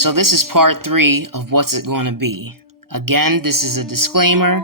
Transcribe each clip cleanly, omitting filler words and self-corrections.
So this is part 3 of what's it going to be. Again, this is a disclaimer.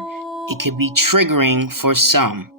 It could be triggering for some.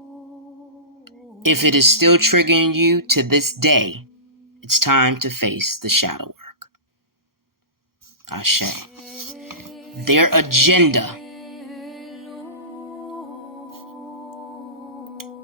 If it is still triggering you to this day, it's time to face the shadow work. Ashe. Their agenda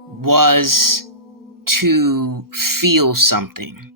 was to feel something.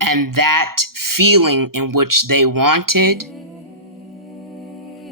And that feeling in which they wanted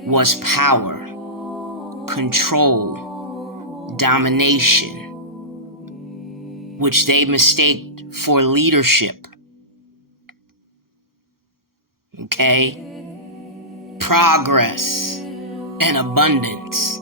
was power, control, domination, which they mistaked for leadership. Okay? Progress and abundance.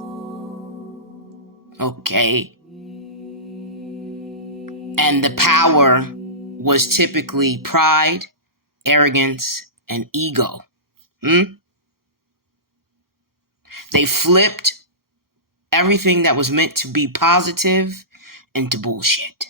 Okay? And the power was typically pride, arrogance, and ego. They flipped everything that was meant to be positive into bullshit.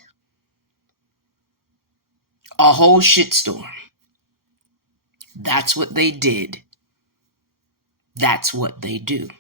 A whole shitstorm. That's what they did. That's what they do.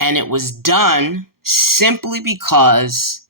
And it was done simply because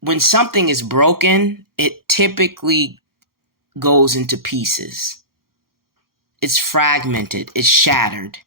when something is broken, it typically goes into pieces. It's fragmented. It's shattered.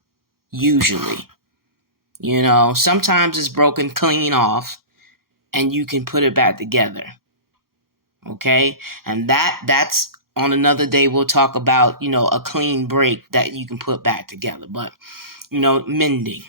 Usually. Sometimes it's broken clean off and you can put it back together. Okay? And that's on another day we'll talk about, a clean break that you can put back together. But, mending.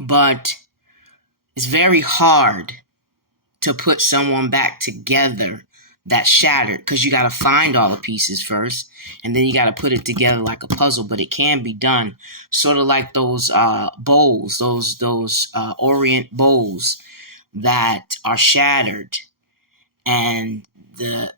But it's very hard to put someone back together that's shattered because you got to find all the pieces first and then you got to put it together like a puzzle. But it can be done sort of like those bowls, those Orient bowls that are shattered, and the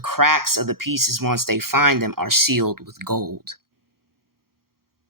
cracks of the pieces, once they find them, are sealed with gold.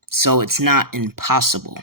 So it's not impossible.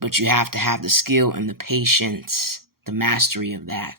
But you have to have the skill and the patience, the mastery of that.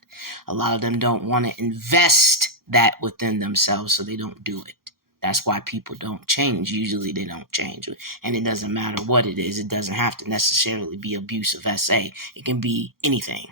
A lot of them don't want to invest that within themselves, so they don't do it. That's why people don't change. Usually they don't change. And it doesn't matter what it is. It doesn't have to necessarily be abusive SA. It can be anything.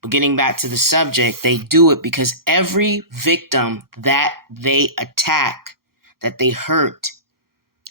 But getting back to the subject, they do it because every victim that they attack, that they hurt,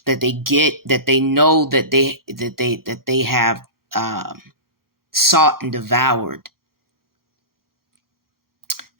that they get, that they know that they have sought and devoured,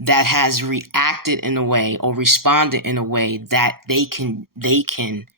that has reacted in a way or responded in a way that they can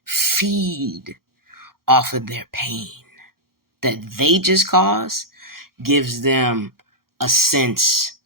feed off of their pain that they just caused, gives them a sense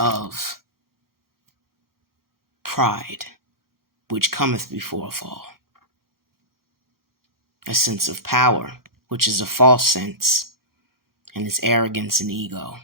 of pride, which cometh before a fall. A sense of power, which is a false sense, and it's arrogance and ego.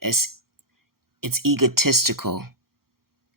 It's egotistical,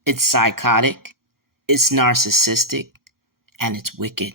it's psychotic, it's narcissistic, and it's wicked.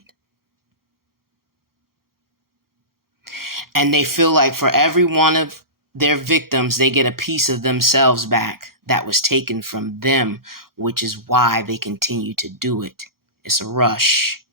And they feel like for every one of their victims, they get a piece of themselves back that was taken from them, which is why they continue to do it. It's a rush.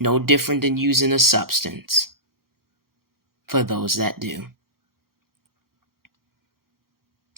No different than using a substance for those that do.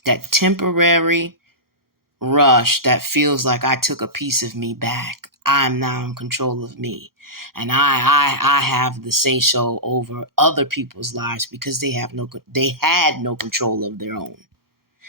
That temporary rush that feels like I took a piece of me back. I'm now in control of me. And I have the say-so over other people's lives because they had no control of their own.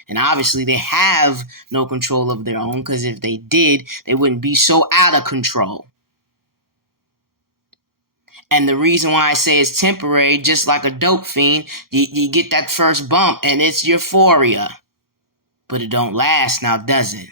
And obviously they have no control of their own, because if they did, they wouldn't be so out of control. And the reason why I say it's temporary, just like a dope fiend, you get that first bump and it's euphoria. But it don't last now, does it?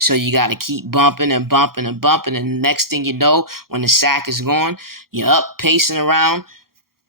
So you got to keep bumping and bumping and bumping. And the next thing you know, when the sack is gone, you're up pacing around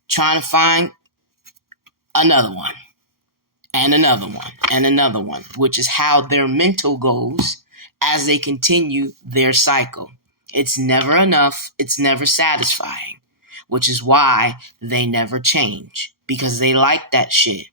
trying to find another one and another one and another one, which is how their mental goes as they continue their cycle. It's never enough. It's never satisfying. which is why they never change, because they like that shit.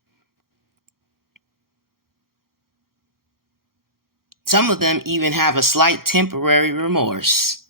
Some of them even have a slight temporary remorse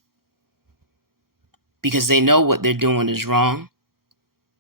because they know what they're doing is wrong.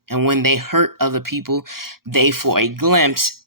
And when they hurt other people, they, for a glimpse,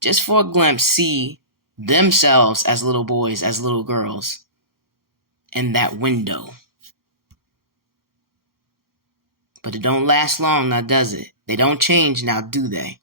just for a glimpse, see themselves as little boys, as little girls in that window. But it don't last long now, does it? They don't change now, do they?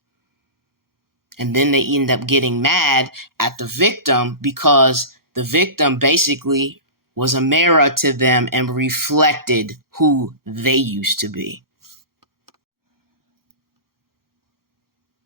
And then they end up getting mad at the victim because the victim basically was a mirror to them and reflected who they used to be.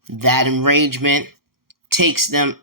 That enragement takes them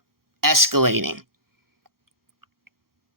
escalating.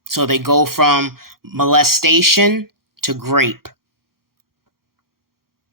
So they go from molestation to grape,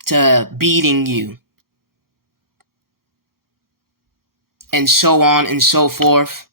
to beating you, and so on and so forth.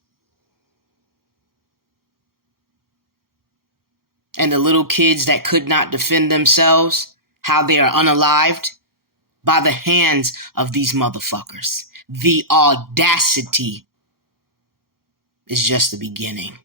And the little kids that could not defend themselves, how they are unalived by the hands of these motherfuckers. The audacity is just the beginning.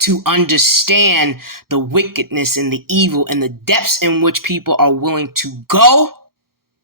To understand the wickedness and the evil and the depths in which people are willing to go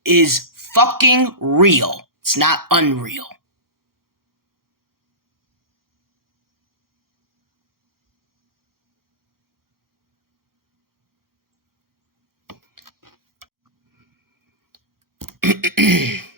is fucking real. It's not unreal.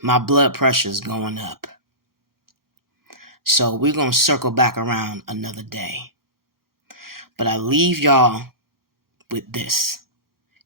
My blood pressure is going up. So we're going to circle back around another day. But I leave y'all with this.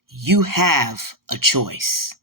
You have a choice.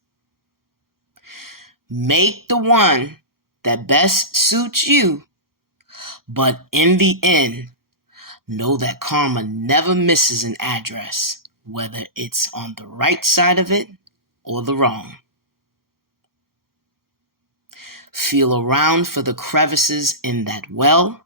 Make the one that best suits you, but in the end, know that karma never misses an address, whether it's on the right side of it or the wrong. Feel around for the crevices in that well,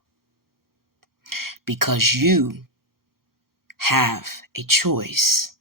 because you have a choice.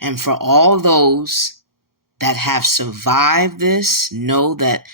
And for all those that have survived this, know that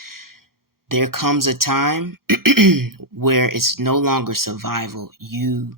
there comes a time where it's no longer survival. You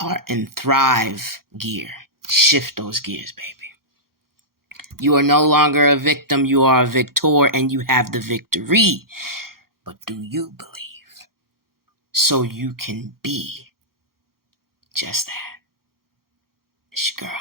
are in thrive gear. Shift those gears, baby. You are no longer a victim. You are a victor, and you have the victory. But do you believe? So you can be just that. It's your girl.